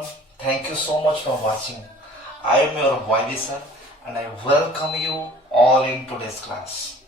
everyone. Thank you so much for watching. I am your YB sir and I welcome you all in today's class.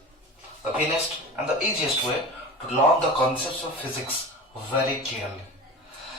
The cleanest and the easiest way to learn the concepts of physics very clearly.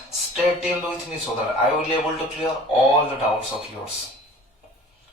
Stay tuned with me so that I will be able to clear all the doubts of yours.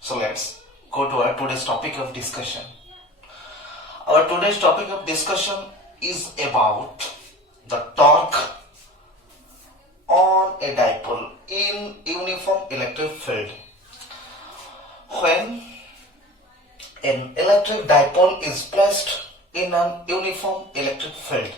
So let's go to our today's topic of discussion. Our today's topic of discussion is about the torque on a dipole in uniform electric field. When an electric dipole is placed in an uniform electric field,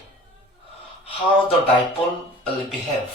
how the dipole will behave,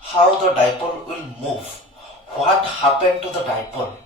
how the dipole will move, what happened to the dipole.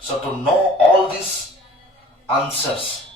So to know all these answers,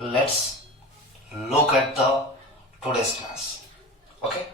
let's look at the today's class. Okay?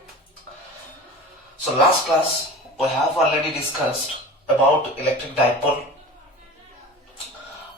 So last class we have already discussed about electric dipole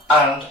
and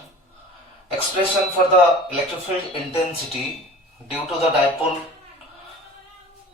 expression for the electric field intensity due to the dipole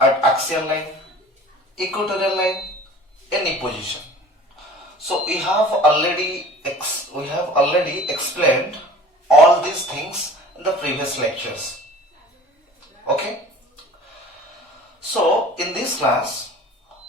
at axial line, equatorial line, any position. So we have already explained all these things in the previous lectures. Okay? So in this class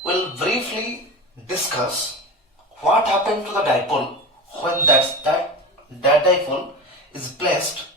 we'll briefly discuss what happened to the dipole when that dipole is placed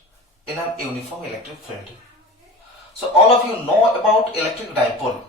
in an uniform electric field. So all of you know about electric dipole,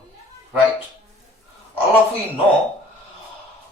right? All of you know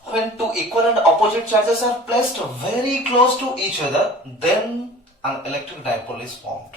when two equal and opposite charges are placed very close to each other, then an electric dipole is formed,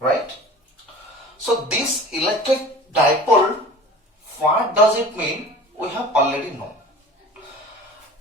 right? So this electric dipole, what does it mean? We have already known.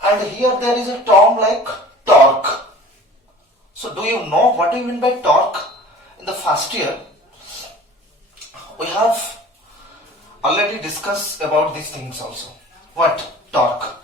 And here there is a term like torque. So do you know what we mean by torque? In the first year, we have already discussed about these things also. What? Torque.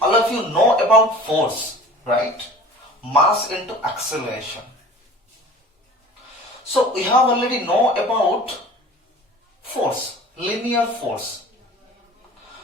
All of you know about force, right? Mass into acceleration. So we have already know about force, linear force.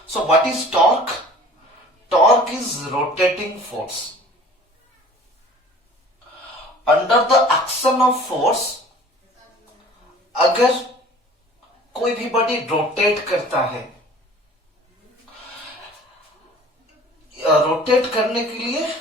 So what is torque? Torque is rotating force. Under the action of force, अगर कोई भी body rotate करता है, rotate करने के लिए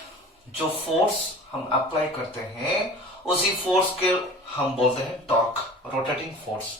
जो force हम अप्लाई करते हैं उसी फोर्स के हम बोलते हैं टॉर्क, रोटेटिंग फोर्स.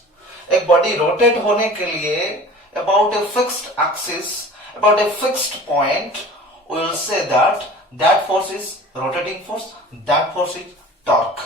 एक बॉडी रोटेट होने के लिए about a fixed axis, about a fixed point, we will say that force is rotating force, that force is torque.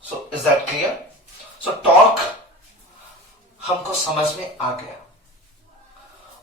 So is that clear? So torque हमको समझ में आ गया.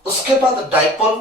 उसके बाद डाइपोल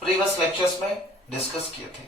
प्रीवियस लेक्चर्स में डिस्कस किए थे.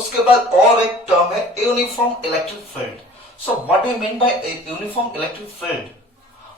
उसके बाद और एक टर्म है uniform electric field. So what do you mean by a uniform electric field?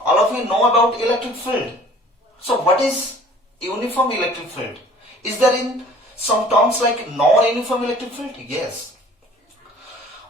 All of you know about electric field. So what is uniform electric field? Is there in some terms like non-uniform electric field? Yes.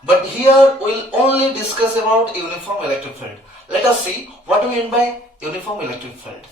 But here we'll only discuss about uniform electric field. Let us see what we mean by uniform electric field.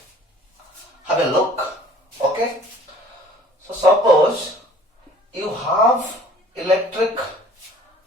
Have a look. Okay. So suppose you have electric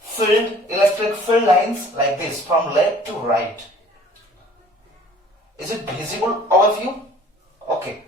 field lines like this from left to right. Is it visible, all of you? Okay.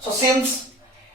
So since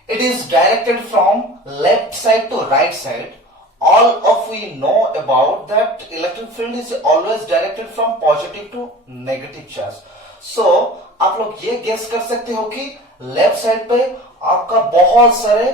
it is directed from left side to right side, all of we know about that electric field is always directed from positive to negative charge. So आप लोग ये guess कर सकते हो कि left side पे आपका बहुत सारे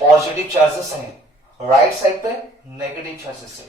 पॉजिटिव चार्जेस हैं, राइट साइड पे नेगेटिव चार्जेस है.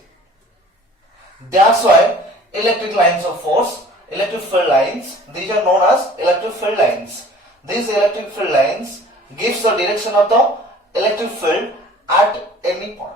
That's why electric lines of force, electric field lines, these are known as electric field lines. These electric field lines gives the direction of the electric field at any point.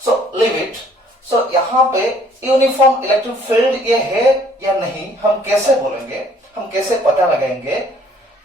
So leave it. So यहाँ पे uniform electric field ये है या नहीं, हम कैसे बोलेंगे, हम कैसे पता लगाएंगे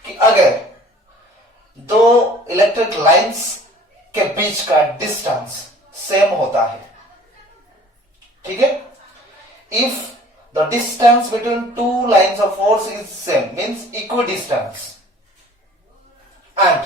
कि अगर दो इलेक्ट्रिक लाइंस के बीच का डिस्टेंस सेम होता है, ठीक है? If the distance between two lines of force is same, means equidistance, and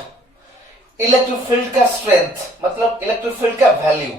electric field का स्ट्रेंथ मतलब इलेक्ट्रिक फील्ड का वैल्यू,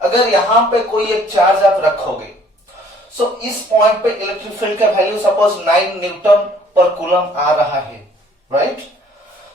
अगर यहां पे कोई एक चार्ज आप रखोगे, सो इस पॉइंट पे इलेक्ट्रिक फील्ड का वैल्यू सपोज 9 न्यूटन पर कूलम आ रहा है, राइट।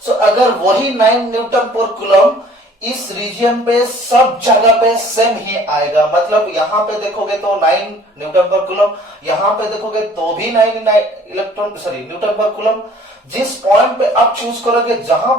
सो अगर वही 9 न्यूटन पर कूलम इस रीजन पे सब जगह पे सेम ही आएगा, मतलब यहां पे देखोगे तो 9 न्यूटन पर कूलम, यहां पे देखोगे तो भी 9 न्यूटन पर कूलम। जिस पॉइंट पे आप चूज करोगे, जहां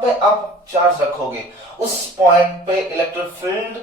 पे आप चार्ज रखोगे, उस पॉइंट पे इलेक्ट्रिक फील्ड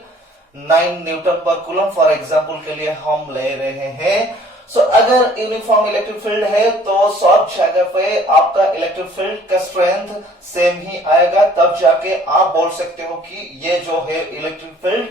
9 न्यूटन पर कूलम फॉर एग्जांपल के लिए हम ले रहे हैं। सो अगर यूनिफॉर्म इलेक्ट्रिक फील्ड है तो सब जगह पे आपका इलेक्ट्रिक फील्ड का स्ट्रेंथ सेम ही आएगा, तब जाके आप बोल सकते हो कि ये जो है इलेक्ट्रिक फील्ड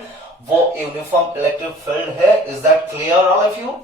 वो यूनिफॉर्म इलेक्ट्रिक फील्ड है। Is that clear all of you?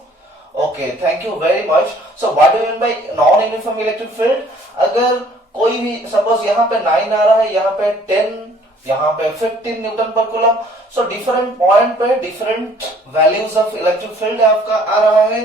Okay, thank you very much. So what do you mean by non uniform electric field? अगर कोई भी सपोज यहाँ पे 9 आ रहा है, यहाँ पे 10, यहाँ पे 15 न्यूटन पर कूलम, सो डिफरेंट पॉइंट पे different values of electric field आपका आ रहा है,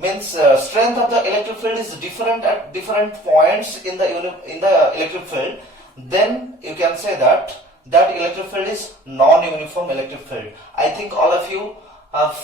means strength of the electric field is different at different points in the electric field, then you can say that electric field is non-uniform electric field. I think all of you have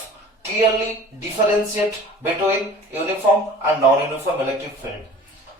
clearly differentiate between uniform and non-uniform electric field.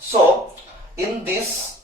So in this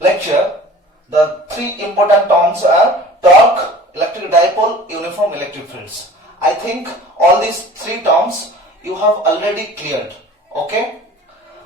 lecture, the three important terms are torque, electric dipole, uniform electric fields. I think all these three terms you have already cleared. Okay?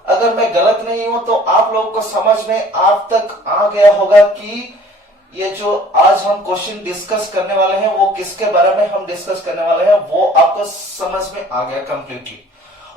अगर मैं गलत नहीं हूं तो आप लोगों को समझ में आप तक आ गया होगा कि ये जो आज हम क्वेश्चन डिस्कस करने वाले हैं वो किसके बारे में हम डिस्कस करने वाले हैं वो आपको समझ में आ गया कंप्लीटली।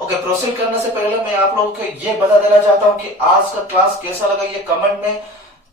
ओके, प्रोसीड करने से पहले मैं आप लोगों को ये बता देना चाहता हूं कि आज का क्लास कैसा लगा ये कमेंट में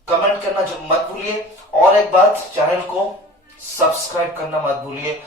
कमेंट करना मत भूलिए, और एक बात, चैनल को सब्सक्राइब करना मत भूलिए।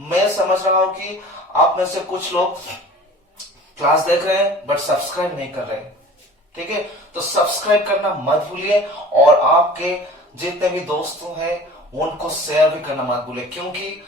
मैं समझ रहा हूं कि आप में से कुछ लोग क्लास देख रहे हैं बट सब्सक्राइब नहीं कर रहे हैं, ठीक है? तो सब्सक्राइब करना मत भूलिए, और आपके जितने भी दोस्तों हैं उनको शेयर भी करना मत भूलिए, क्योंकि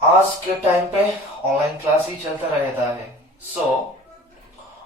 आज के टाइम पे ऑनलाइन क्लास ही चलता रहता है। सो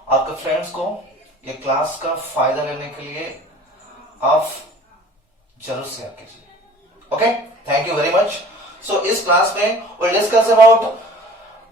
आपके फ्रेंड्स को ये क्लास का फायदा लेने के लिए आप जरूर शेयर कीजिए। Okay, thank you very much. So इस क्लास में we'll discuss about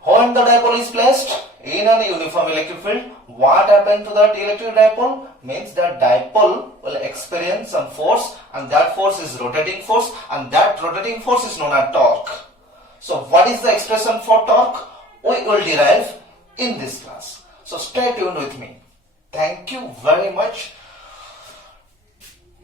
when the dipole is placed in an uniform electric field. What happened to that electric dipole? Means that dipole will experience some force, and that force is rotating force, and that rotating force is known as torque. So what is the expression for torque? We will derive in this class. So stay tuned with me. Thank you very much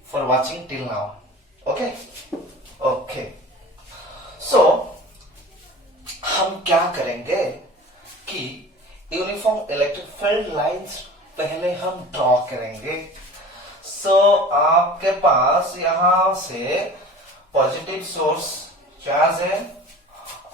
for watching till now. Okay? Okay. So हम क्या करेंगे कि uniform electric field lines पहले हम draw करेंगे। सो आपके पास यहां से पॉजिटिव सोर्स चार्ज है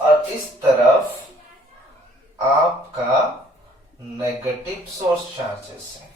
और इस तरफ आपका नेगेटिव सोर्स चार्जेस है,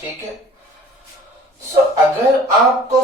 ठीक है? सो अगर आपको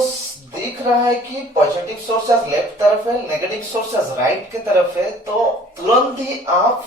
दिख रहा है कि पॉजिटिव सोर्स चार्ज लेफ्ट तरफ है, नेगेटिव सोर्स चार्ज राइट की तरफ है, तो तुरंत ही आप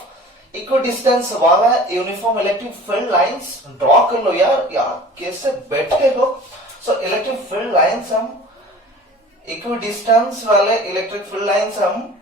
इक्वल डिस्टेंस वाला uniform electric field lines draw कर लो। यार कैसे बैठे हो? सो इलेक्ट्रिक फील्ड लाइंस हम इक्वल डिस्टेंस वाले इलेक्ट्रिक फील्ड लाइंस हम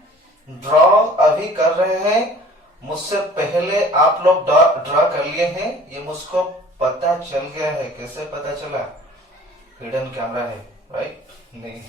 ड्रॉ अभी कर रहे हैं। मुझसे पहले आप लोग ड्रॉ कर लिए हैं, ये मुझको पता चल गया है। कैसे पता चला? हिडन कैमरा है, राइट? नहीं।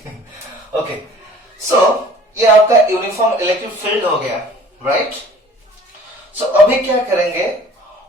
ओके, सो ये आपका यूनिफॉर्म इलेक्ट्रिक फील्ड हो गया, राइट? सो अभी क्या करेंगे?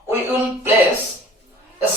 we will place a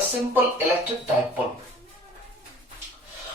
simple electric dipole।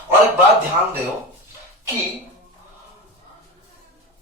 और एक बात ध्यान दो कि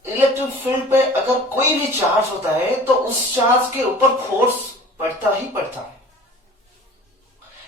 इलेक्ट्रिक फील्ड पे अगर कोई भी चार्ज होता है तो उस चार्ज के ऊपर फोर्स पड़ता ही पड़ता है।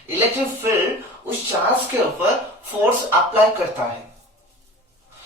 इलेक्ट्रिक फील्ड उस चार्ज के ऊपर फोर्स अप्लाई करता है,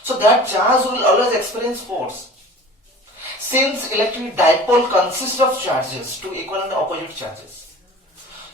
so that charge will always experience force. Since electric dipole consists of charges, two equal and opposite charges,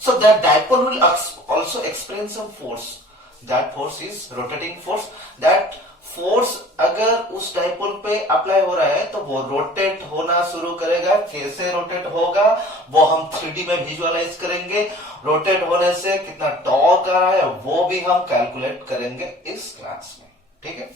so that dipole will also experience some force. That force is rotating force. That force अगर उस dipole पे apply हो रहा है तो वो rotate होना शुरू करेगा। कैसे रोटेट होगा वो हम 3D में विजुअलाइज करेंगे। रोटेट होने से कितना टॉर्क आ रहा है वो भी हम कैलकुलेट करेंगे इस क्लास में, ठीक है।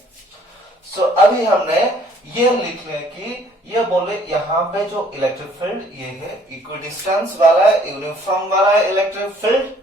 सो अभी हमने ये लिख लिया कि ये बोले यहाँ पे जो इलेक्ट्रिक फील्ड ये है इक्विडिस्टेंस वाला है, यूनिफॉर्म वाला है इलेक्ट्रिक फील्ड।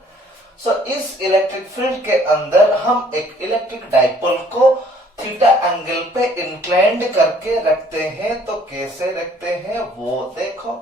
सो इस इलेक्ट्रिक फील्ड के अंदर हम एक इलेक्ट्रिक डाइपोल को थीटा एंगल पे इंक्लाइंड करके रखते हैं। तो कैसे रखते हैं वो देखो।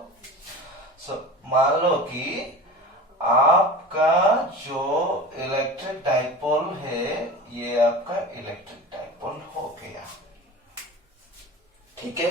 सो मान लो कि आपका जो इलेक्ट्रिक डाइपोल है ये आपका इलेक्ट्रिक डाइपोल हो गया, ठीक है।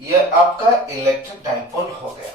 ये आपका इलेक्ट्रिक डाइपोल हो गया।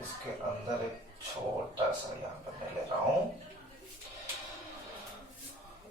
इसके अंदर एक छोटा सा यहां पर मैं ले रहा हूं,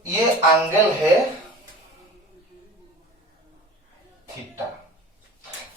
ये एंगल है थीटा।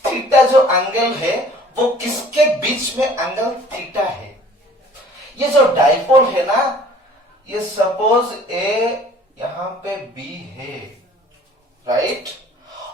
थीटा जो एंगल है वो किसके बीच में एंगल थीटा है। ये जो डाइपोल है ना, ये सपोज ए यहां पे बी है, राइट,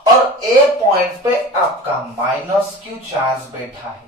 और ए पॉइंट पे आपका माइनस क्यू चार्ज बैठा है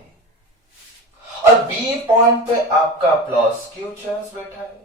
और बी पॉइंट पे आपका प्लस क्यू चार्ज बैठा है।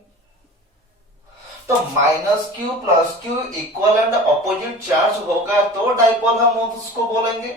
तो minus Q plus Q equal and opposite charge होगा तो डाइपोल हम उसको बोलेंगे।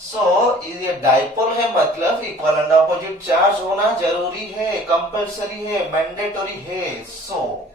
सो ये डाइपोल है मतलब इक्वल एंड अपोजिट चार्ज होना जरूरी है, कंपल्सरी है, मैंडेटरी है। सो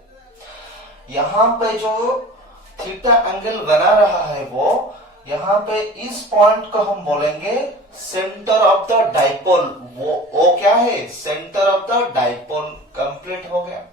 यहां पे जो थीटा एंगल बना रहा है वो यहां पे इस पॉइंट को हम बोलेंगे सेंटर ऑफ द डाइपोल। वो क्या है, centre of the dipole. Complete हो गया।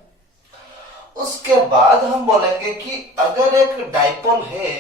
उसके बाद हम बोलेंगे कि अगर एक डाइपोल है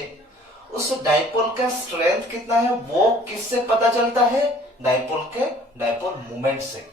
उस डाइपोल का स्ट्रेंथ कितना है वो किससे पता चलता है, डाइपोल के डाइपोल मोमेंट से।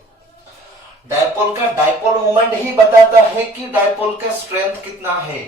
डाइपोल का डाइपोल मोमेंट ही बताता है कि डाइपोल का स्ट्रेंथ कितना है।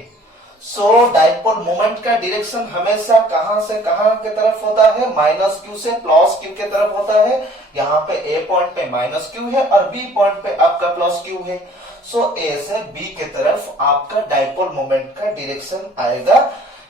सो डाइपोल मोमेंट का डायरेक्शन हमेशा कहां से कहां की तरफ होता है, माइनस क्यू से प्लस क्यू की तरफ होता है। यहाँ पे ए पॉइंट पे माइनस क्यू है और बी पॉइंट पे आपका प्लस क्यू है। सो ए से बी की तरफ आपका डाइपोल मोमेंट का डायरेक्शन आएगा।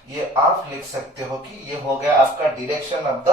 ये आप लिख सकते हो कि ये हो गया आपका direction of the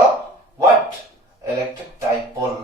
what, electric dipole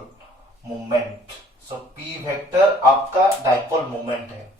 moment. So P vector आपका डाइपोल मोमेंट है।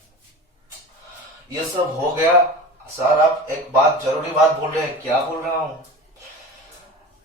ये सब हो गया। सर आप एक बात, जरूरी बात बोल रहे हैं, क्या बोल रहा हूं,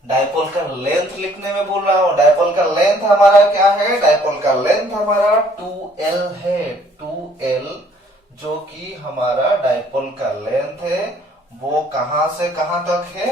डाइपोल का लेंथ लिखने में बोल रहा हूं। डाइपोल का लेंथ हमारा क्या है, डाइपोल का लेंथ हमारा 2L है। 2L जो कि हमारा डाइपोल का लेंथ है वो कहां से कहां तक है,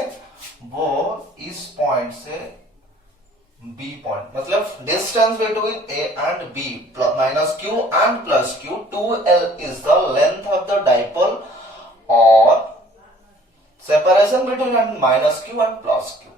वो इस पॉइंट से बी पॉइंट, मतलब distance between A and B minus Q and plus Q. 2L is the length of the dipole और separation between minus Q and plus Q.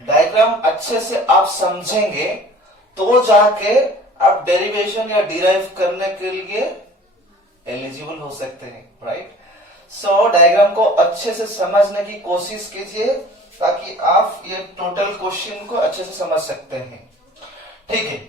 Diagram अच्छे से आप समझेंगे तो जाके आप डेरिवेशन या डिराइव करने के लिए एलिजिबल हो सकते हैं, राइट। सो डायग्राम को अच्छे से समझने की कोशिश कीजिए ताकि आप ये टोटल क्वेश्चन को अच्छे से समझ सकते हैं, ठीक है।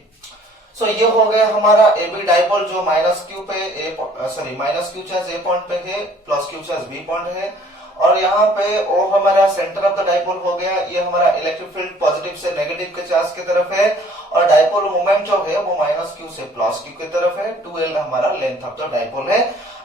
सो ये हो गया हमारा ए बी डाइपोल जो माइनस क्यू पे minus Q charge A point पे है, plus Q charge B point है, और यहाँ पे वो हमारा सेंटर ऑफ द डाइपोल हो गया। ये हमारा इलेक्ट्रिक फील्ड पॉजिटिव से नेगेटिव के चार्ज की तरफ है और डाइपोल मोमेंट जो है वो माइनस क्यू से प्लस क्यू की तरफ है। 2L हमारा लेंथ ऑफ द डाइपोल है।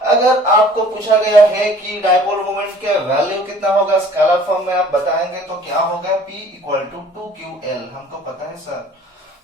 अगर आपको पूछा गया है कि डाइपोल मोमेंट के वैल्यू कितना होगा स्केलर फॉर्म में आप बताएंगे तो क्या होगा, P इक्वल टू 2QL। हमको पता है सर,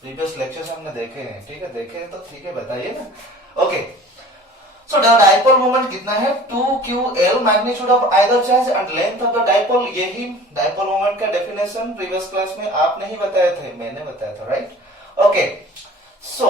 प्रीवियस लेक्चर्स हमने देखे हैं, ठीक है, देखे हैं तो ठीक है, बताइए ना। ओके, सो डाइपोल मोमेंट कितना है, 2QL, magnitude of either charge and length of the dipole. यही डाइपोल मोमेंट का डेफिनेशन प्रीवियस क्लास में आपने ही बताए थे, मैंने बताया था, राइट। ओके, सो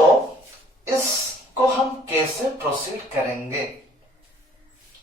इसको हम कैसे प्रोसीड करेंगे,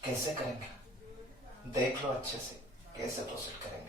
कैसे करेंगे देख लो अच्छे से, कैसे प्रोसीड करेंगे।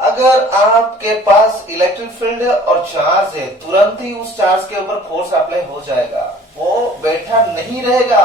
अगर आपके पास इलेक्ट्रिक फील्ड और चार्ज है, तुरंत ही उस चार्ज के ऊपर फोर्स अप्लाई हो जाएगा, वो बैठा नहीं रहेगा।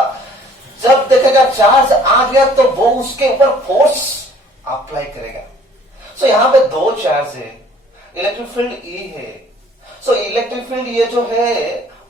जब देखेगा चार्ज आ गया तो वो उसके ऊपर फोर्स अप्लाई करेगा। सो यहाँ पे दो चार्ज है, इलेक्ट्रिक फील्ड E है। सो इलेक्ट्रिक फील्ड ये जो है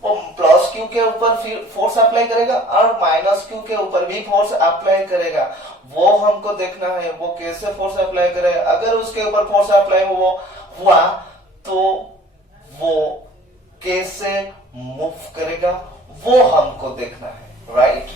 वो प्लस क्यू के ऊपर फिर फोर्स अप्लाई करेगा और माइनस क्यू के ऊपर भी फोर्स अप्लाई करेगा। वो हमको देखना है वो कैसे फोर्स अप्लाई करेगा। अगर उसके ऊपर फोर्स अप्लाई हुआ तो वो कैसे मूव करेगा वो हमको देखना है, right.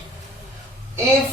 If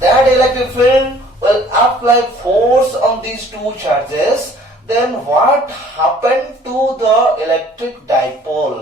that electric field will apply force on these two charges, then what happened to the electric dipole?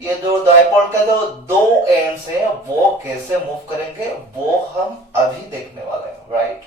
ये जो डाइपोल का जो दो एंड्स है वो कैसे मूव करेंगे वो हम अभी देखने वाले हैं, राइट।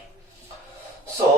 सो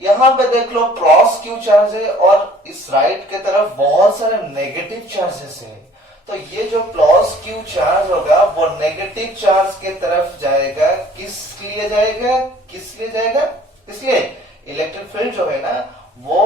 यहां पे देख लो प्लस क्यू चार्ज है और इस राइट के तरफ बहुत सारे नेगेटिव चार्जेस है। तो ये जो प्लस क्यू चार्ज होगा वो नेगेटिव चार्ज के तरफ जाएगा। किस लिए जाएगा? इसलिए इलेक्ट्रिक फील्ड जो है ना वो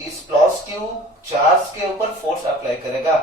इस प्लस क्यू चार्ज के ऊपर फोर्स अप्लाई करेगा।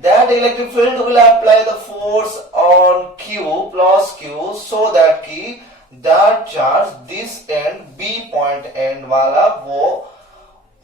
That electric field will apply the force on Q plus Q so that की that charge this end B point end वाला वो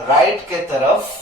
राइट के तरफ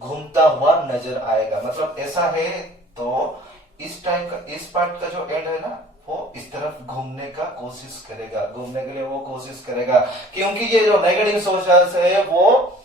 घूमता हुआ नजर आएगा। मतलब ऐसा है तो इस टाइम का इस पार्ट का जो एंड है ना वो इस तरफ घूमने का कोशिश करेगा, घूमने के लिए वो कोशिश करेगा क्योंकि ये जो नेगेटिव सोर्स है वो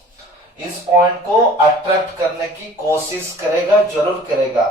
इस पॉइंट को अट्रैक्ट करने की कोशिश करेगा, जरूर करेगा।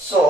सो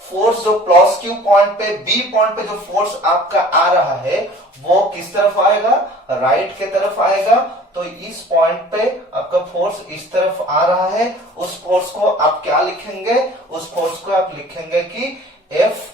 फोर्स जो प्लस क्यू पॉइंट पे बी पॉइंट पे जो फोर्स आपका आ रहा है वो किस तरफ आएगा? राइट के तरफ आएगा। तो इस पॉइंट पे आपका फोर्स इस तरफ आ रहा है। उस फोर्स को आप क्या लिखेंगे? उस फोर्स को आप लिखेंगे कि F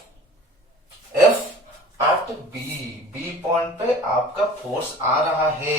एट बी पॉइंट पे आपका फोर्स आ रहा है।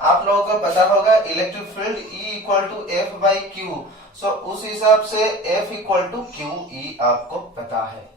आप लोगों को पता होगा electric field E equal to F by Q. So उस हिसाब से F equal to Q E आपको पता है।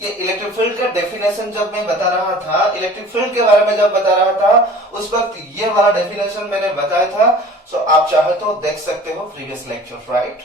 ये इलेक्ट्रिक फील्ड का डेफिनेशन जब मैं बता रहा था, इलेक्ट्रिक फील्ड के बारे में जब बता रहा था उस वक्त ये वाला डेफिनेशन मैंने बताया था। सो आप चाहे तो देख सकते हो previous lecture, right.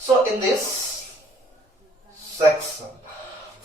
So in this section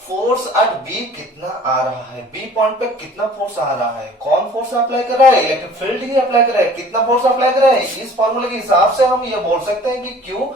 force at B कितना आ रहा है? बी पॉइंट पे कितना फोर्स आ रहा है? कौन फोर्स अप्लाई कर रहा है? इलेक्ट्रिक फील्ड ही अप्लाई कर रहा है। कितना फोर्स अप्लाई कर रहा है? इस फॉर्मूले के हिसाब से हम ये बोल सकते हैं कि Q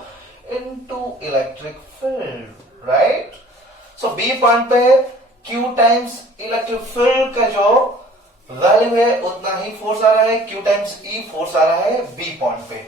into electric field, right. So B point पे Q टाइम्स इलेक्ट्रिक फील्ड का जो वैल्यू है उतना ही फोर्स आ रहा है। Q टाइम्स E फोर्स आ रहा है बी पॉइंट पे।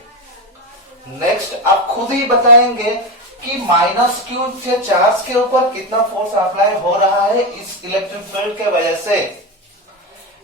नेक्स्ट आप खुद ही बताएंगे कि माइनस क्यू से चार्ज के ऊपर कितना फोर्स अप्लाई हो रहा है इस इलेक्ट्रिक फील्ड के वजह से।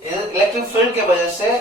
इलेक्ट्रिक फील्ड के वजह से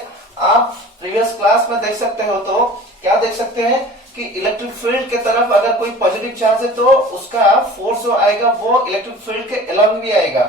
आप प्रीवियस क्लास में देख सकते हो। तो क्या देख सकते हैं कि इलेक्ट्रिक फील्ड के तरफ अगर कोई पॉजिटिव चार्ज है तो उसका फोर्स जो आएगा वो इलेक्ट्रिक फील्ड के अलोंग भी आएगा।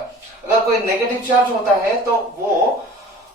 अगर कोई नेगेटिव चार्ज होता है तो वो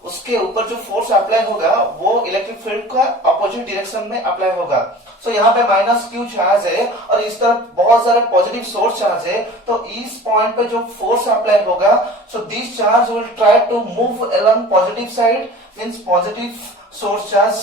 उसके ऊपर जो फोर्स अप्लाई होगा वो इलेक्ट्रिक फील्ड का अपोजिट डायरेक्शन में अप्लाई होगा। सो यहाँ पे माइनस क्यू चार्ज है और इस तरफ बहुत सारे पॉजिटिव सोर्स चार्ज है। तो इस पॉइंट पे जो फोर्स अप्लाई होगा so this charge will try to move along positive side, means positive source charge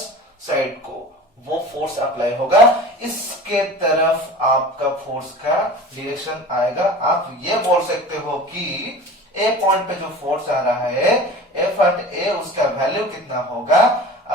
side को वो फोर्स अप्लाई होगा। इसके तरफ आपका फोर्स का डायरेक्शन आएगा। आप ये बोल सकते हो कि ए पॉइंट पे जो फोर्स आ रहा है एफ एट ए उसका वैल्यू कितना होगा।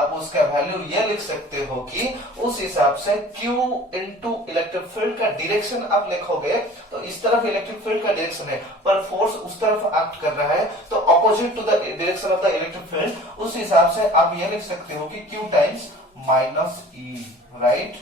अब उसका वैल्यू ये लिख सकते हो कि उस हिसाब से Q इनटू इलेक्ट्रिक फील्ड का डायरेक्शन आप लिखोगे तो इस तरफ इलेक्ट्रिक फील्ड का डायरेक्शन है पर फोर्स उस तरफ एक्ट कर रहा है तो opposite to the direction of the electric field. उस हिसाब से आप ये लिख सकते हो कि Q टाइम्स माइनस ई, राइट।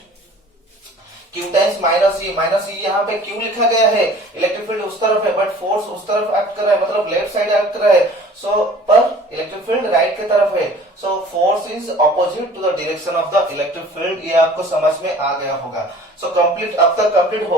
Q टाइम्स माइनस ई यहाँ पे क्यों लिखा गया है? इलेक्ट्रिक फील्ड उस तरफ है बट फोर्स उस तरफ एक्ट कर रहा है, मतलब लेफ्ट साइड एक्ट कर रहा है। सो पर इलेक्ट्रिक फील्ड राइट की तरफ है। So force is opposite to the direction of the electric field. ये आपको समझ में आ गया होगा। सो कंप्लीट अब तक कंप्लीट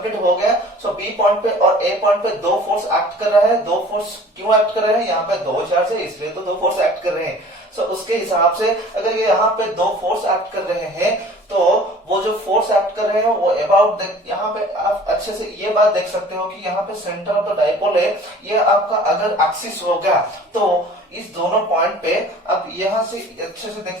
हो गया। सो बी पॉइंट पे और ए पॉइंट पे दो फोर्स एक्ट कर रहा है। दो फोर्स क्यों एक्ट कर रहे हैं? यहाँ पे दो चार्ज है इसलिए तो दो फोर्स एक्ट कर रहे हैं। सो उसके हिसाब से अगर ये यहाँ पे दो फोर्स एक्ट कर रहे हैं तो वो जो फोर्स एक्ट कर रहे हैं वो अबाउट यहाँ पे आप अच्छे से ये बात देख सकते हो कि यहाँ पे सेंटर ऑफ द डाइपोल है। ये आपका अगर एक्सिस होगा तो इस दोनों पॉइंट पे आप यहाँ से अच्छे से देख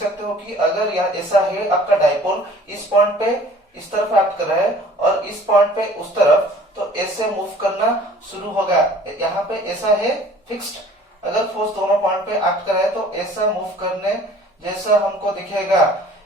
सकते हो कि अगर यहाँ ऐसा है आपका डाइपोल इस पॉइंट पे इस तरफ एक्ट कर रहा है और इस पॉइंट पे उस तरफ, तो ऐसे मूव करना शुरू होगा। यहाँ पे ऐसा है फिक्स्ड, अगर फोर्स दोनों पॉइंट पे एक्ट कर रहा है तो ऐसा मूव करने जैसा हमको दिखेगा,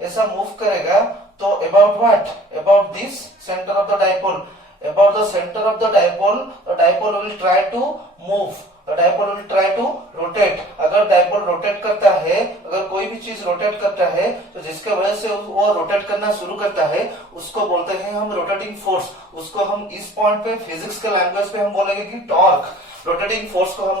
ऐसा मूव करेगा तो about what, about this centre of the dipole, about the centre of the dipole, the dipole will try to move, the dipole will try to rotate. अगर डाइपोल रोटेट करता है, अगर कोई भी चीज रोटेट करता है, तो जिसके वजह से वो रोटेट करना शुरू करता है उसको बोलते हैं हम रोटेटिंग फोर्स। उसको हम इस पॉइंट पे फिजिक्स के लैंग्वेज पे हम बोलेंगे कि टॉर्क, रोटेटिंग फोर्स को हम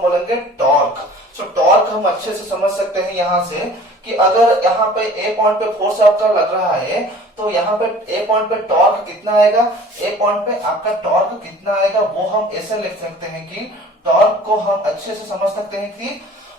बोलेंगे टॉर्क। सो टॉर्क हम अच्छे से समझ सकते हैं यहां से कि अगर यहाँ पे ए पॉइंट पे फोर्स आपका लग रहा है, तो यहाँ पे ए पॉइंट पे टॉर्क कितना आएगा, ए पॉइंट पे आपका टॉर्क कितना आएगा, वो हम ऐसे लिख सकते हैं कि टॉर्क को हम अच्छे से समझ सकते हैं कि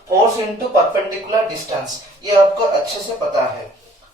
फोर्स इनटू परपेंडिकुलर डिस्टेंस। ये आपको अच्छे से पता है,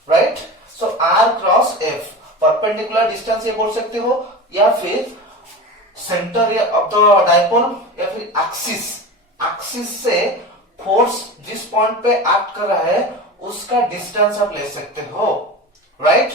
right. So R cross F, perpendicular distance ये बोल सकते हो, या फिर सेंटर ऑफ द डाइपोल, या फिर एक्सिस, एक्सिस से फोर्स जिस पॉइंट पे एक्ट कर रहा है उसका डिस्टेंस आप ले सकते हो, राइट।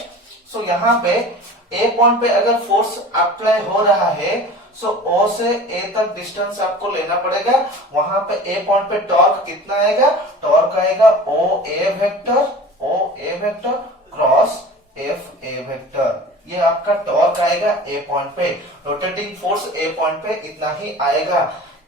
सो यहाँ पे ए पॉइंट पे अगर फोर्स अप्लाई हो रहा है, सो ओ से ए तक डिस्टेंस आपको लेना पड़ेगा। वहां पे ए पॉइंट पे टॉर्क कितना आएगा, टॉर्क आएगा O A vector, O A vector cross F A vector. ये आपका टॉर्क आएगा ए पॉइंट पे। रोटेटिंग फोर्स ए पॉइंट पे इतना ही आएगा।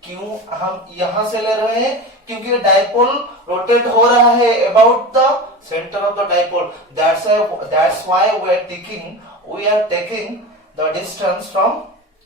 क्यों हम यहां से ले रहे हैं, क्योंकि डाइपोल रोटेट हो रहा है about the centre of the dipole, that's why we are taking the distance from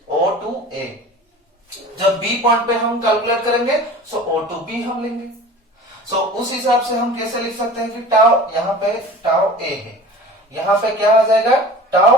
O to A. जब बी पॉइंट पे हम कैलकुलेट करेंगे, सो ओ टू बी हम लेंगे। सो उस हिसाब से हम कैसे लिख सकते हैं कि टाउ, यहाँ पे टाउ ए है, यहाँ पे क्या आ जाएगा, टाउ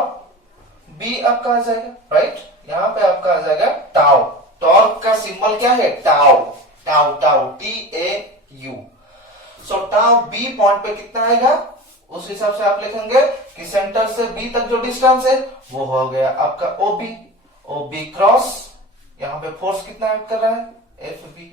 बी आपका आ जाएगा, राइट। यहाँ पे आपका आ जाएगा टाउ। टॉर्क का सिंबल क्या है, tau, tau tau T A U. So tau B point पे कितना आएगा, उस हिसाब से आप लिखेंगे कि सेंटर से बी तक जो डिस्टेंस है वो हो गया आपका O B, O B cross, यहाँ पे फोर्स कितना एक्ट कर रहा है, एफ बी।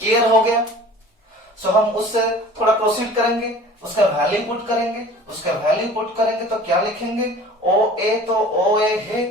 क्लियर हो गया। सो हम उससे थोड़ा प्रोसीड करेंगे, उसका वैल्यू पुट करेंगे, उसका वैल्यू पुट करेंगे तो क्या लिखेंगे, ओ ए, तो ओ ए है।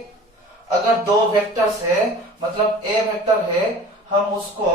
अगर दो वेक्टर्स है, मतलब ए वेक्टर है, हम उसको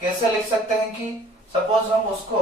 कैसे लिख सकते हैं कि सपोज हम उसको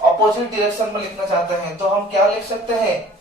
ऑपोजिट डायरेक्शन में लिखना चाहते हैं, तो हम क्या लिख सकते हैं,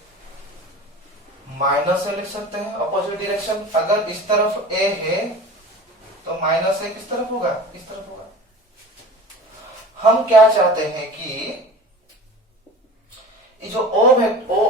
माइनस ए लिख सकते हैं ऑपोजिट डायरेक्शन। अगर इस तरफ ए है तो माइनस ए किस तरफ होगा, इस तरफ होगा। हम क्या चाहते हैं कि ये जो ओ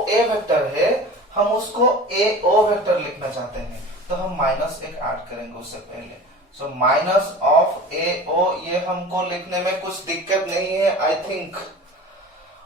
ए वेक्टर है, हम उसको ए ओ वेक्टर लिखना चाहते हैं, तो हम माइनस एक ऐड करेंगे उससे पहले। सो माइनस ऑफ ए ओ, ये हमको लिखने में कुछ दिक्कत नहीं है I think.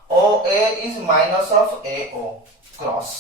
O A is minus of A O cross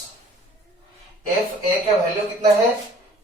F A का वैल्यू कितना है,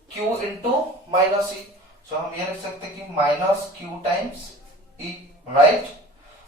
Q into minus E. So हम ये लिख सकते हैं कि minus Q times E, right.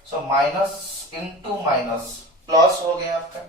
So minus into minus plus हो गया आपका।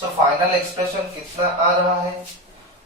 सो फाइनल एक्सप्रेशन कितना आ रहा है,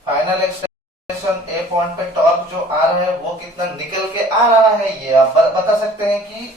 फाइनल एक्सप्रेशन ए पॉइंट पे टॉर्क जो आ रहा है वो कितना निकल के आ रहा है, ये आप बता सकते हैं कि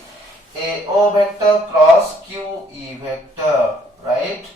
A O vector cross Q E vector, right.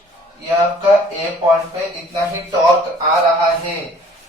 ये आपका ए पॉइंट पे इतना ही टॉर्क आ रहा है।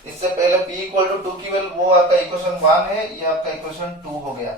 इससे पहले P इक्वल टू 2 की वैल्यू, वो आपका इक्वेशन 1 है, ये आपका इक्वेशन 2 हो गया।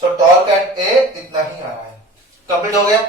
सो टॉर्क एट ए इतना ही आ रहा है, कंप्लीट हो गया।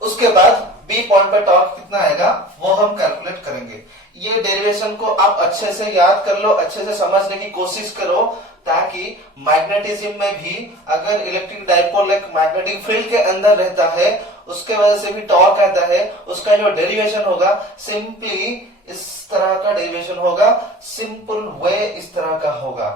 उसके बाद बी पॉइंट पे टॉर्क कितना आएगा वो हम कैलकुलेट करेंगे। ये डेरिवेशन को आप अच्छे से याद कर लो, अच्छे से समझने की कोशिश करो, ताकि मैग्नेटिज्म में भी अगर इलेक्ट्रिक डाइपोल एक मैग्नेटिक फील्ड के अंदर रहता है, उसके वजह से भी टॉर्क आता है, उसका जो डेरिवेशन होगा सिंपली इस तरह का डेरिवेशन होगा, सिंपल वे इस तरह का होगा,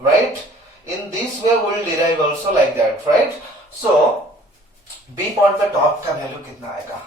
right. In this way will derive also like that, right. So B point पे टॉर्क का वैल्यू कितना आएगा,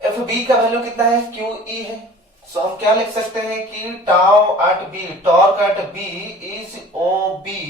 एफ बी का वैल्यू कितना है, क्यू ई है। सो हम क्या लिख सकते हैं कि tau at B, torque at B is O B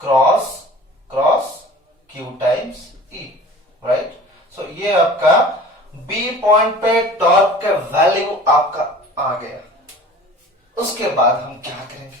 cross cross Q times E, right. So ये आपका बी पॉइंट पे टॉर्क का वैल्यू आपका आ गया। उसके बाद हम क्या करेंगे,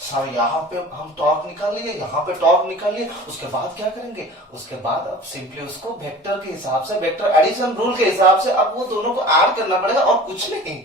सर यहाँ पे हम टॉर्क निकाल लिए, यहाँ पे टॉर्क निकाल लिए, उसके बाद क्या करेंगे, उसके बाद अब सिंपली उसको वेक्टर के हिसाब से, वेक्टर एडिशन रूल के हिसाब से अब वो दोनों को ऐड करना पड़ेगा और कुछ नहीं।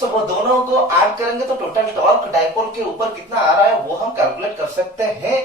सो वो दोनों को ऐड करेंगे तो टोटल टॉर्क डाइपोल के ऊपर कितना आ रहा है वो हम कैलकुलेट कर सकते हैं।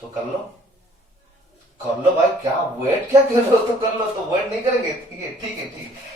तो कर लो, कर लो भाई, क्या वेट क्या कर लो तो कर लो, तो वेट नहीं करेंगे, ठीक है ठीक है ठीक है।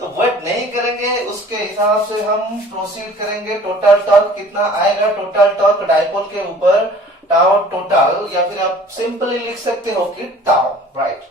तो वेट नहीं करेंगे, उसके हिसाब से हम प्रोसीड करेंगे। टोटल टॉर्क कितना आएगा, टोटल टॉर्क डायपोल के ऊपर टाउ टोटल, या फिर आप सिंपली लिख सकते हो कि tau, right.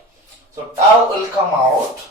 So tau will come out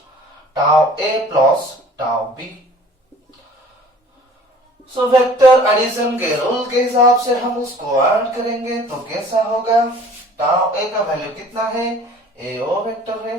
tau A plus tau B. So vector addition के रूल के हिसाब से हम उसको ऐड करेंगे तो कैसा होगा, टाउ ए का वैल्यू कितना है, ए ओ वेक्टर है,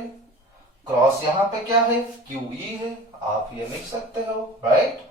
क्रॉस यहाँ पे क्या है, क्यू ई है, आप ये लिख सकते हो, राइट।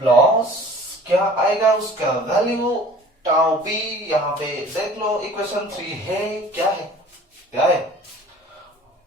प्लस क्या आएगा उसका वैल्यू, टाउ बी, यहाँ पे देख लो इक्वेशन 3 है, क्या है, क्या है,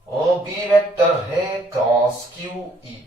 ओ बी वेक्टर है क्रॉस क्यू ई।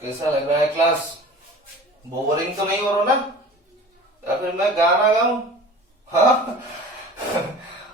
कैसा लग रहा है क्लास, बोरिंग तो नहीं हो रहा ना, या फिर मैं गाना गाऊं, हाँ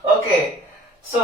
okay. So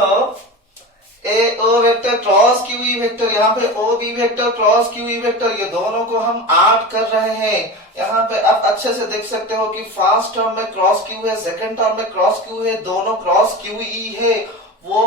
A O vector cross Q E vector, यहाँ पे O B vector cross Q E vector, ये दोनों को हम ऐड कर रहे हैं। यहाँ पे आप अच्छे से देख सकते हो कि फर्स्ट टर्म में क्रॉस क्यू है, सेकंड टर्म में क्रॉस क्यू है, दोनों क्रॉस क्यू ई है, वो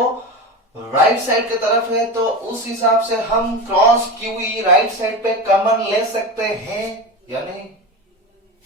राइट साइड की तरफ है, तो उस हिसाब से हम क्रॉस क्यू ई राइट साइड पे कॉमन ले सकते हैं या नहीं,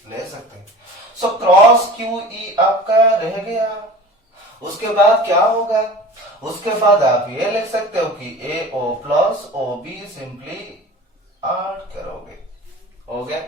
ले सकते हैं। सो क्रॉस क्यू ई आपका रह गया। उसके बाद क्या होगा, उसके बाद आप ये लिख सकते हो कि A O plus O B simply add करोगे, हो गया।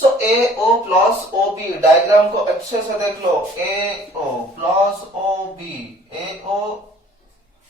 So A O plus O B, diagram को अच्छे से देख लो, ए ओ प्लस ओ बी, ए ओ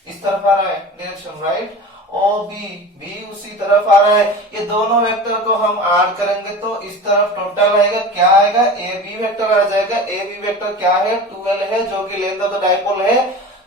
इस तरफ आ रहा है डायरेक्शन, राइट, ओ बी भी उसी तरफ आ रहा है, ये दोनों वेक्टर को हम ऐड करेंगे तो इस तरफ टोटल आएगा, क्या आएगा, ए बी वेक्टर आ जाएगा। ए बी वेक्टर क्या है, 12 है, जो कि लेंथ ऑफ द डायपोल है।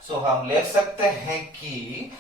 सो हम लिख सकते हैं कि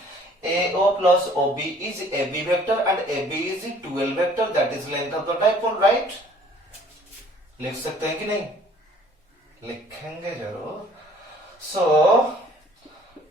A O plus O B is A B vector and A B is 12 vector, that is length of the dipole, right. लिख सकते हैं कि नहीं, लिखेंगे जरूर। सो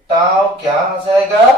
टाउ क्या आ जाएगा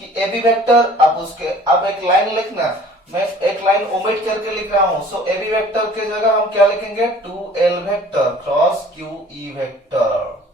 कि ए बी वेक्टर, अब उसके अब एक लाइन लिखना, मैं एक लाइन ओमिट करके लिख रहा हूं। सो ए बी वेक्टर के जगह हम क्या लिखेंगे, 2l vector cross Q E vector.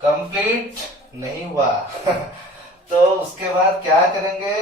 Complete नहीं हुआ तो उसके बाद क्या करेंगे,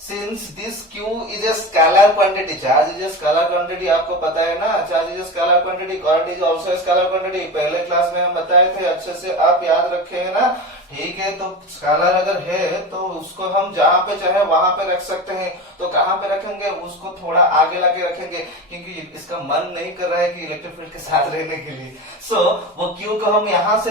since this Q is a scalar quantity, charge is a scalar quantity, आपको पता है ना, charge is a scalar quantity, current is also a scalar quantity, पहले क्लास में हम बताए थे, अच्छे से आप याद रखे हैं ना, ठीक है। तो स्केलर अगर है तो उसको हम जहां पे चाहे वहां पे रख सकते हैं, तो कहां पे रखेंगे, उसको थोड़ा आगे लाके रखेंगे, क्योंकि इसका मन नहीं कर रहा है कि इलेक्ट्रिक फील्ड के साथ रहने के लिए। सो वो क्यू को हम यहां से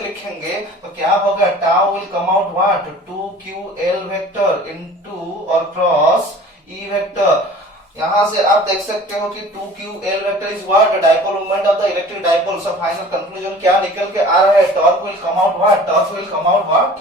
लिखेंगे तो क्या होगा, tau will come out what, 2ql vector into और क्रॉस ई वेक्टर। यहां से आप देख सकते हो कि 2ql vector is what, dipole moment of the electric dipole. So final conclusion क्या निकल के आ रहा है, torque will come out what, torque will come out what,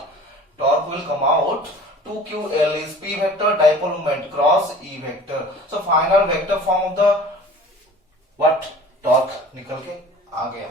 torque will come out 2ql is p vector dipole moment cross e vector. So final vector form of the what, torque निकल के आ गया।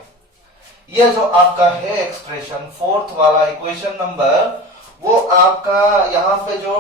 ये जो आपका है expression fourth वाला equation number, वो आपका यहाँ पे जो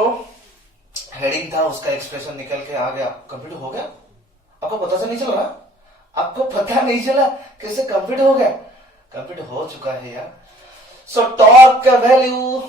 हेडिंग था उसका एक्सप्रेशन निकल के आ गया। कंप्लीट हो गया, आपको पता से नहीं चला ना, आपको पता नहीं चला कैसे कंप्लीट हो गया, कंप्लीट हो चुका है यार। सो टॉर्क का वैल्यू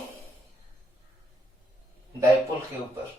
डायपोल के ऊपर।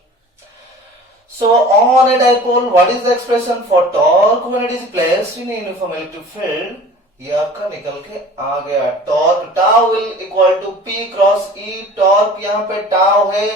So on a dipole, what is the expression for torque when it is placed in a uniform electric field? ये आपका निकल के आ गया, torque tau will equal to P cross E. Torque यहाँ पे टाउ है,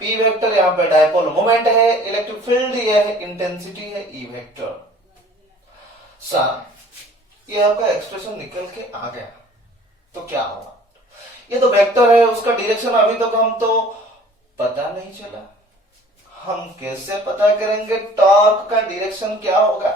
पी वेक्टर यहाँ पे डायपोल मोमेंट है, इलेक्ट्रिक फील्ड ये है, इंटेंसिटी है ई वेक्टर। ये आपका एक्सप्रेशन निकल के आ गया। तो क्या होगा, ये तो वेक्टर है, उसका डायरेक्शन अभी तक हम तो पता नहीं चला, हम कैसे पता करेंगे टॉर्क का डायरेक्शन क्या होगा।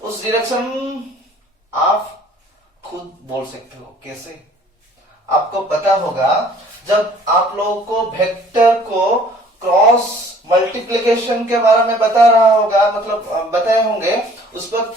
उस डायरेक्शन आप खुद बोल सकते हो कैसे, आपको पता होगा जब आप लोगों को वेक्टर को क्रॉस मल्टीप्लिकेशन के बारे में बता रहा होगा, मतलब बताए होंगे, उस वक्त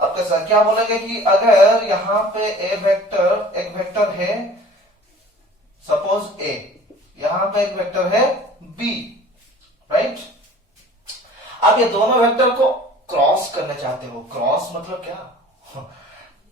आपके साथ क्या बोलेंगे कि अगर यहाँ पे एक वेक्टर है, सपोज ए, यहां पे एक वेक्टर है बी, राइट। आप ये दोनों वेक्टर को क्रॉस करना चाहते हो, क्रॉस मतलब क्या,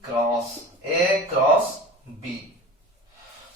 क्रॉस बी।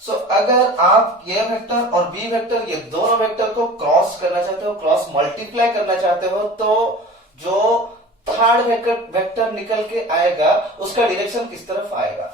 सो अगर आप ये वेक्टर और बी वेक्टर, ये दोनों वेक्टर को क्रॉस करना चाहते हो, क्रॉस मल्टीप्लाई करना चाहते हो, तो जो थर्ड वेक्टर निकल के आएगा उसका डायरेक्शन किस तरफ आएगा?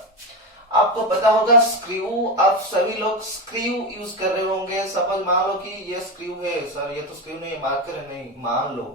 आपको पता होगा स्क्रू, आप सभी लोग स्क्रू यूज कर रहे होंगे। सपोज मान लो कि ये स्क्रू है, सर ये तो स्क्रू नहीं, मार्कर है, नहीं, मान लो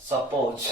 सपोज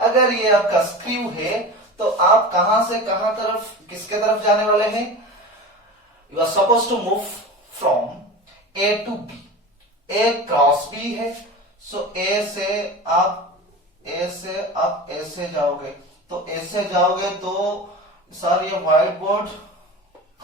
अगर ये आपका स्क्रू है, तो आप कहां से कहां तरफ, किसके तरफ जाने वाले हैं? You are suppose to move from A to B. A cross B है, सो ए से आप ऐसे जाओगे, तो ऐसे जाओगे तो सर ये व्हाइट बोर्ड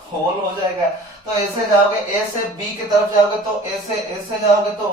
होल हो जाएगा। तो ऐसे जाओगे, ए से बी की तरफ जाओगे, तो ऐसे जाओगे तो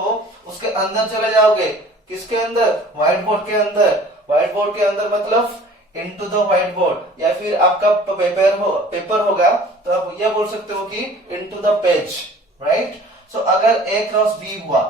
उसके अंदर चले जाओगे। किसके अंदर? व्हाइट बोर्ड के अंदर। व्हाइट बोर्ड के अंदर मतलब इनटू द व्हाइट बोर्ड, या फिर आपका पेपर होगा तो आप यह बोल सकते हो कि इनटू द पेज, राइट। सो अगर ए क्रॉस बी हुआ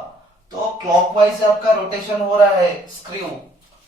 तो क्लॉकवाइज आपका रोटेशन हो रहा है, स्क्रू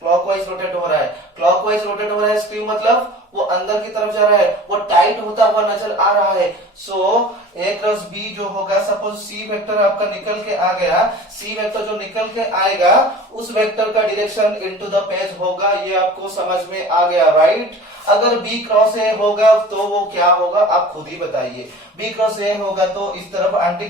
क्लॉकवाइज रोटेट हो रहा है। क्लॉकवाइज रोटेट हो रहा है स्क्रू मतलब वो अंदर की तरफ जा रहा है, वो टाइट होता हुआ नजर आ रहा है। सो ए क्रॉस बी जो होगा, सपोज सी वेक्टर आपका निकल के आ गया, सी वेक्टर जो निकल के आएगा उस वेक्टर का डायरेक्शन इनटू द पेज होगा। ये आपको समझ में आ गया, राइट। अगर बी क्रॉस ए होगा तो वो क्या होगा आप खुद ही बताइए। बी क्रॉस ए होगा तो इस तरफ एंटी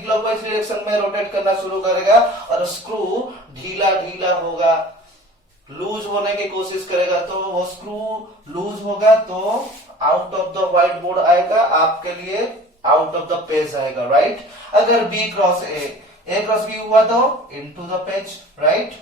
क्लॉकवाइज डायरेक्शन में रोटेट करना शुरू करेगा और स्क्रू ढीला ढीला होगा, लूज होने की कोशिश करेगा, तो वो स्क्रू लूज होगा तो out of the white board आएगा, आपके लिए आउट ऑफ द पेज आएगा, राइट। अगर B cross A cross B हुआ तो इनटू द पेज, राइट।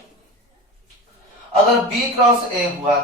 अगर बी क्रॉस ए हुआ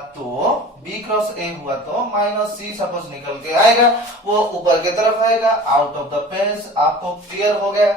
तो माइनस सी सपोज निकल के आएगा, वो ऊपर की तरफ आएगा, आउट ऑफ द पेज। आपको क्लियर हो गया?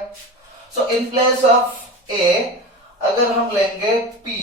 सो इन प्लेस ऑफ ए अगर हम लेंगे पी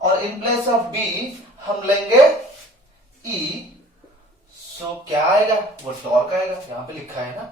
और इन प्लेस ऑफ बी हम लेंगे ई, सो क्या आएगा? वो टॉर्क आएगा, यहां पे लिखा है ना।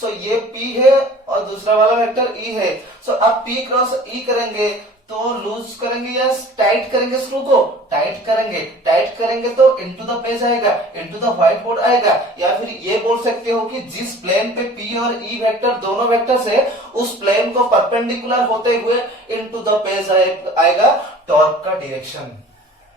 सो ये P है और दूसरा वाला वेक्टर E है। सो अब P क्रॉस E करेंगे तो लूज करेंगे या टाइट करेंगे? स्क्रू को टाइट करेंगे तो इनटू द पेज आएगा, इनटू द व्हाइट बोर्ड आएगा। या फिर ये बोल सकते हो कि जिस प्लेन पे P और E वेक्टर दोनों वेक्टर से, उस प्लेन को परपेंडिकुलर होते हुए इनटू द पेज आएगा, टॉर्क का डायरेक्शन,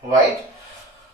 राइट।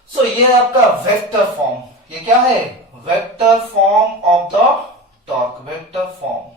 सो ये आपका वेक्टर फॉर्म, ये क्या है? Vector form of the torque, vector form.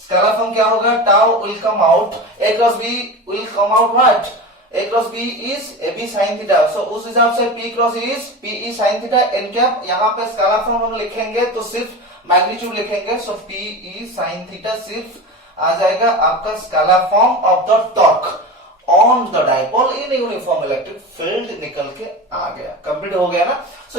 Scalar form क्या होगा? Tau will come out, A cross B will come out what? A cross B is A B sine theta. So उस हिसाब से P cross is P E sine theta N cap. यहाँ पे scalar form हम लिखेंगे तो सिर्फ magnitude लिखेंगे, सो P ई साइन थीटा सिर्फ आ जाएगा आपका scalar form of the torque on the dipole in uniform electric field निकल के आ गया, कंप्लीट हो गया ना। सो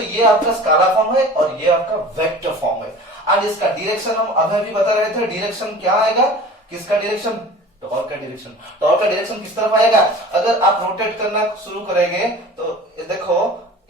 ये आपका स्केलर फॉर्म है और ये आपका वेक्टर फॉर्म है। एंड इसका डायरेक्शन हम अभी भी बता रहे थे, डायरेक्शन क्या आएगा? किसका डायरेक्शन? टॉर्क का डायरेक्शन। टॉर्क का डायरेक्शन किस तरफ आएगा? अगर आप रोटेट करना शुरू करेंगे तो देखो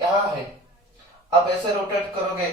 यहां है, आप ऐसे रोटेट करोगे,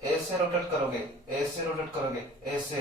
ऐसे रोटेट करोगे, ऐसे रोटेट करोगे, ऐसे,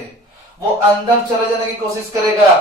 वो अंदर चले जाने की कोशिश करेगा,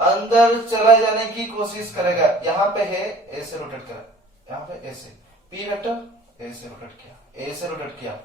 अंदर चला जाने की कोशिश करेगा। यहाँ पे है, ऐसे रोटेट करा, यहाँ पे ऐसे, P वेक्टर ऐसे रोटेट किया, ऐसे रोटेट किया।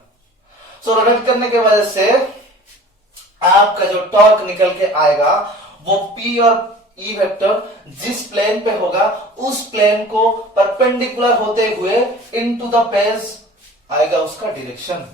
सो रोटेट करने के वजह से आपका जो टॉर्क निकल के आएगा वो P और E वेक्टर जिस प्लेन पे होगा उस प्लेन को परपेंडिकुलर होते हुए इनटू द पेज आएगा, उसका direction.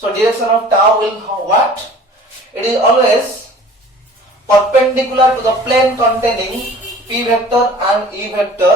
So direction of tau will what? It is always perpendicular to the plane containing P vector and E vector.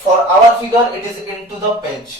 For our figure it is into the page,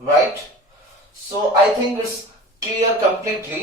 right? So I think it's clear completely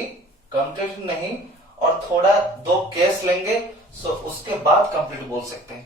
नहीं, और थोड़ा दो case लेंगे, सो उसके बाद complete बोल सकते हैं।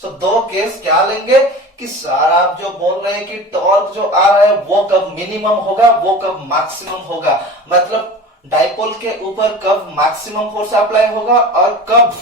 सो दो केस क्या लेंगे कि सर आप जो बोल रहे हैं कि टॉर्क जो आ रहा है वो कब मिनिमम होगा, वो कब मैक्सिमम होगा, मतलब डाइपोल के ऊपर कब मैक्सिमम फोर्स अप्लाई होगा और कब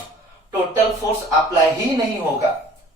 टोटल फोर्स अप्लाई ही नहीं होगा,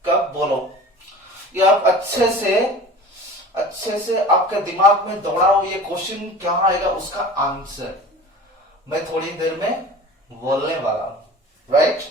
कब बोलो। ये आप अच्छे से आपके दिमाग में दौड़ाओ, ये क्वेश्चन क्या आएगा उसका आंसर मैं थोड़ी देर में बोलने वाला हूं, राइट।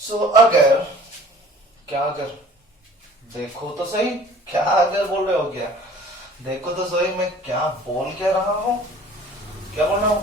सो अगर देखो तो सही, क्या अगर बोल रहे हो क्या? देखो तो सही, मैं क्या बोल क्या रहा हूँ, क्या बोल रहा हूँ?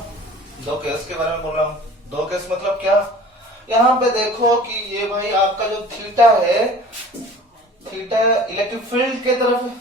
दो केस के बारे में बोल रहा हूँ। दो केस मतलब क्या? यहाँ पे देखो कि ये भाई आपका जो थीटा है, थीटा इलेक्ट्रिक फील्ड के तरफ है।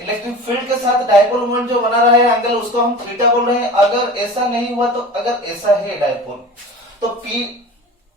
इलेक्ट्रिक फील्ड के साथ डायपोल मोमेंट जो बना रहा है एंगल, उसको हम थीटा बोल रहे हैं। अगर ऐसा नहीं हुआ तो, अगर ऐसा है डायपोल, तो पी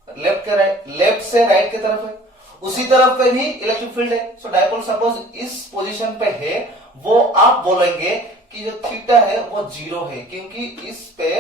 लेफ्ट के राइट, लेफ्ट से राइट की तरफ है, उसी तरफ पे भी इलेक्ट्रिक फील्ड है। सो डायपोल सपोज इस पोजीशन पे है, वो आप बोलेंगे कि जो थीटा है वो जीरो है, क्योंकि इस पे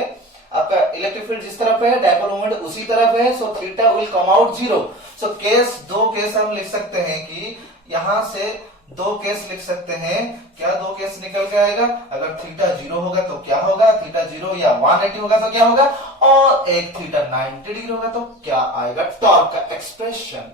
आपका इलेक्ट्रिक फील्ड जिस तरफ है, डायपोल मोमेंट उसी तरफ है। So theta will come out zero. So case, दो केस हम लिख सकते हैं कि यहां से दो केस लिख सकते हैं। क्या दो केस निकल के आएगा? अगर थीटा जीरो होगा तो क्या होगा? थीटा जीरो या 180 होगा तो क्या होगा? और एक थीटा 90 डिग्री होगा तो क्या आएगा? टॉर्क का एक्सप्रेशन।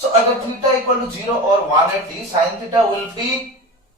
सो अगर थीटा इक्वल टू जीरो और 180, sine theta will be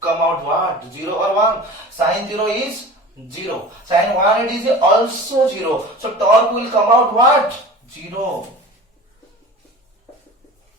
come out what? Zero और 1। Sine zero is zero, sine 180 is also zero. So torque will come out what? Zero.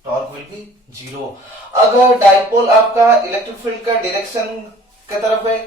Torque will be zero. अगर dipole आपका electric field का direction के तरफ है,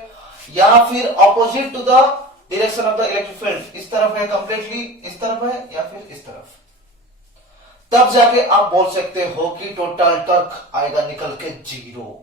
या फिर opposite to the direction of the electric field, इस तरफ है, कंप्लीटली इस तरफ है, या फिर इस तरफ, तब जाके आप बोल सकते हो कि टोटल टॉर्क आएगा निकल के जीरो।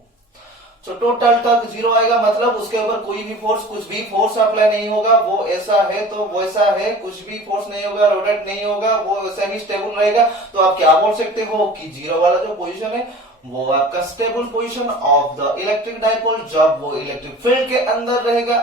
तो टोटल टॉर्क जीरो आएगा, मतलब उसके ऊपर कोई भी फोर्स, कुछ भी फोर्स अप्लाई नहीं होगा। वो ऐसा है तो वैसा है, कुछ भी फोर्स नहीं होगा, रोटेट नहीं होगा, वो वैसा ही स्टेबल रहेगा। तो आप क्या बोल सकते हो कि जीरो वाला जो पोजीशन है वो आपका stable position of the electric dipole, जब वो इलेक्ट्रिक फील्ड के अंदर रहेगा।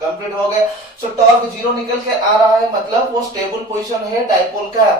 कंप्लीट हो गया। सो टॉर्क जीरो निकल के आ रहा है, मतलब वो स्टेबल पोजीशन है डायपोल का।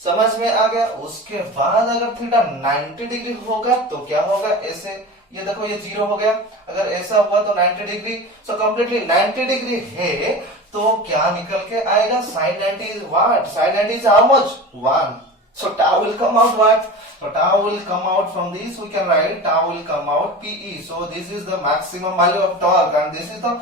समझ में आ गया? उसके बाद अगर थीटा 90 डिग्री होगा तो क्या होगा? ऐसे, ये देखो ये जीरो हो गया। अगर ऐसा हुआ तो 90 डिग्री। सो कंप्लीटली 90 डिग्री है तो क्या निकल के आएगा? Sine 90 is what? Sine 90 is how much? 1. So tau will come out what? So tau will come out from this. We can write tau will come out PE. So this is the maximum value of torque and this is the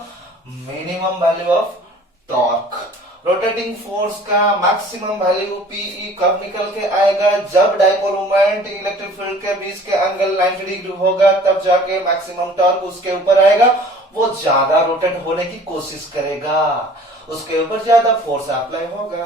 minimum value of torque. Rotating force का maximum value PE कब निकल के आएगा? जब dipole moment electric field के बीच के angle 90 degree होगा, तब जाके मैक्सिमम टॉर्क उसके ऊपर आएगा। वो ज्यादा रोटेट होने की कोशिश करेगा, उसके ऊपर ज्यादा फोर्स अप्लाई होगा।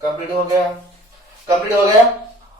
कंप्लीट हो गया? कंप्लीट हो गया।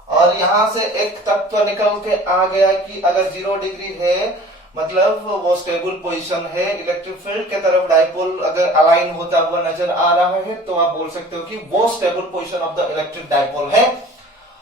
और यहां से एक तत्व निकल के आ गया कि अगर 0 डिग्री है मतलब वो स्टेबल पोजीशन है, इलेक्ट्रिक फील्ड के तरफ डायपोल अगर अलाइन होता हुआ नजर आ रहा है, तो आप बोल सकते हो कि वो stable position of the electric dipole है।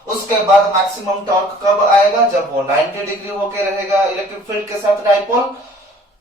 उसके बाद मैक्सिमम टॉर्क कब आएगा? जब वो 90 डिग्री होके रहेगा इलेक्ट्रिक फील्ड के साथ डायपोल।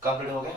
कंप्लीट हो गया?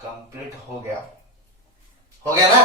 कंप्लीट हो गया। हो गया ना?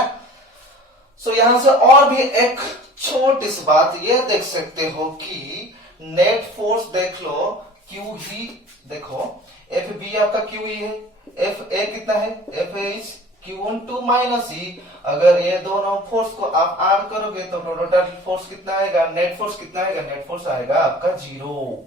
सो यहां से और भी एक छोटी सी बात ये देख सकते हो कि नेट फोर्स देख लो, क्यू ही देखो, एफ बी आपका क्यू ई है, एफ ए कितना है? F A is Q12 minus E. अगर ये दोनों फोर्स को आप ऐड करोगे तो टोटल फोर्स कितना आएगा? नेट फोर्स कितना आएगा? नेट फोर्स आएगा आपका जीरो।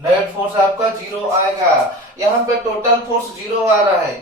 नेट फोर्स आपका जीरो आएगा। यहाँ पे टोटल फोर्स जीरो आ रहा है,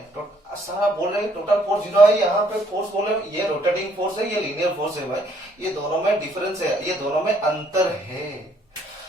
सारा बोले टोटल फोर्स जीरो है। यहाँ पे फोर्स बोले ये रोटेटिंग फोर्स है, ये लीनियर फोर्स है। भाई ये दोनों में डिफरेंस है, ये दोनों में अंतर है।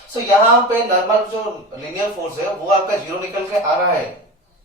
सो यहाँ पे नॉर्मल जो लीनियर फोर्स है वो आपका जीरो निकल के आ रहा है,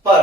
पर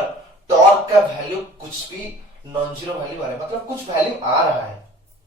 टॉर्क का वैल्यू कुछ भी नॉन जीरो वैल्यू आ रहा है, मतलब कुछ वैल्यू आ रहा है,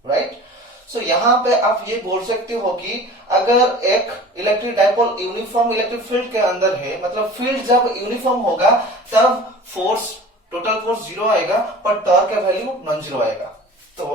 राइट? सो यहाँ पे आप ये बोल सकते हो कि अगर एक electric dipole uniform electric field के अंदर है, मतलब फील्ड जब यूनिफॉर्म होगा तब फोर्स, टोटल फोर्स जीरो आएगा, पर टॉर्क का वैल्यू नॉन जीरो आएगा। तो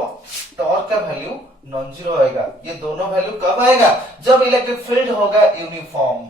टॉर्क का वैल्यू नॉन जीरो आएगा। ये दोनों वैल्यू कब आएगा? जब इलेक्ट्रिक फील्ड होगा यूनिफॉर्म।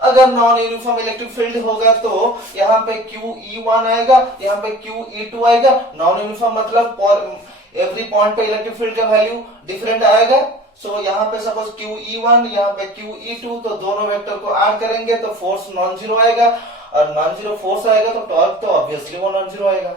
अगर नॉन यूनिफॉर्म इलेक्ट्रिक फील्ड होगा तो यहाँ पे QE1 आएगा, यहाँ पे QE2 आएगा। नॉन यूनिफॉर्म मतलब एवरी पॉइंट पे इलेक्ट्रिक फील्ड का वैल्यू डिफरेंट आएगा। सो यहाँ पे सपोज QE1, यहाँ पे QE2, तो दोनों वेक्टर को ऐड करेंगे तो फोर्स नॉन जीरो आएगा, और नॉन जीरो फोर्स आएगा तो टॉर्क तो ऑब्वियसली वो नॉन जीरो आएगा।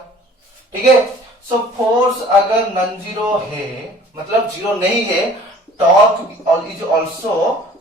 ठीक है? सो फोर्स अगर नॉन जीरो है, मतलब जीरो नहीं है, torque is also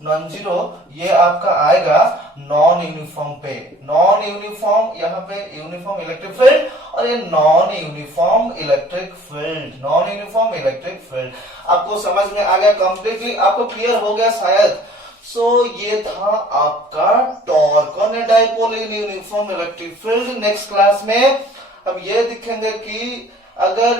non zero. ये आपका आएगा नॉन यूनिफॉर्म पे। नॉन यूनिफॉर्म, यहाँ पे यूनिफॉर्म इलेक्ट्रिक फील्ड, और ये non uniform electric field. Non uniform electric field आपको समझ में आ गया? कंप्लीटली आपको क्लियर हो गया शायद। सो ये था आपका torque on a dipole in uniform electric field. Next class में हम ये दिखेंगे कि अगर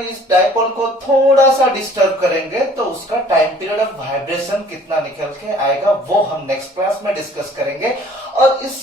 इस डाइपोल को थोड़ा सा डिस्टर्ब करेंगे तो उसका टाइम पीरियड ऑफ वाइब्रेशन कितना निकल के आएगा, वो हम नेक्स्ट क्लास में डिस्कस करेंगे। और इस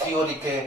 थ्योरी के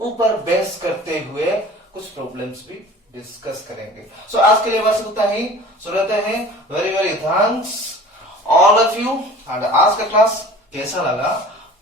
ऊपर बेस करते हुए कुछ प्रॉब्लम्स भी डिस्कस करेंगे। सो आज के लिए बस उतना ही। सो रहते हैं, very very thanks all of you. And आज का क्लास कैसा लगा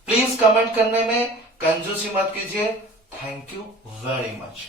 प्लीज कमेंट करने में कंजूसी मत कीजिए। Thank you very much.